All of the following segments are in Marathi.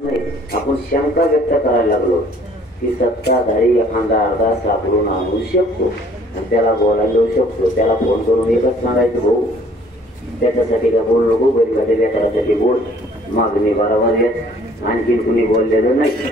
नाही, आपण शंका व्यक्त करायला लागलो की सत्ताधारी एखादा अर्धा सापडून आणू शकतो आणि त्याला बोलायला लावू शकतो. त्याला फोन करून एकच सांगायचं, भाऊ त्याच्यासाठी का बोल नको, गरीबाच्या लेकरासाठी बोल, मागणी बरोबर आहे, आणखीन कुणी बोललेलं नाही.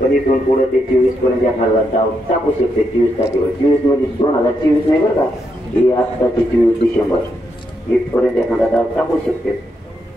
पण इथून पुढे ते 24 पर्यंत एखादा टाकू शकते. 24 तारखेवर 24 मध्ये 2024 नाही बरं का, ही आत्ताची 24 डिसेंबर इथपर्यंत एखादा डाव टाकू शकते.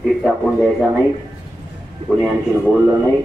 ती टाकून द्यायचा नाही, कोणी आणखीन बोललं नाही.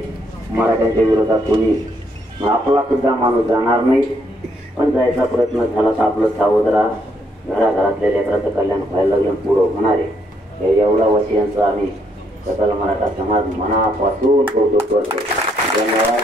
मराठ्यांच्या विरोधात कोणी आपला सुद्धा माणूस जाणार नाही. पण जायचा प्रयत्न झाला तर आपलं सावध राहा. घराघरातल्या लेकराचं कल्याण व्हायला लागलं, पुढं होणार आहे. एवढा वशियांचा आम्ही सकल मराठा समाज मनापासून कौतुक करतो. धन्यवाद.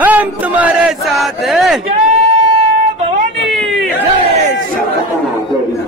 हम तुम्हारे साथ हैं.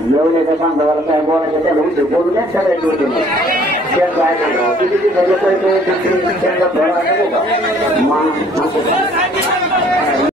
जेवण्याच्या बांधवाला काय बोलायचं त्याला उद्योग बोलू नाही सगळ्यात होते नाही. काय सांगा किती सगळं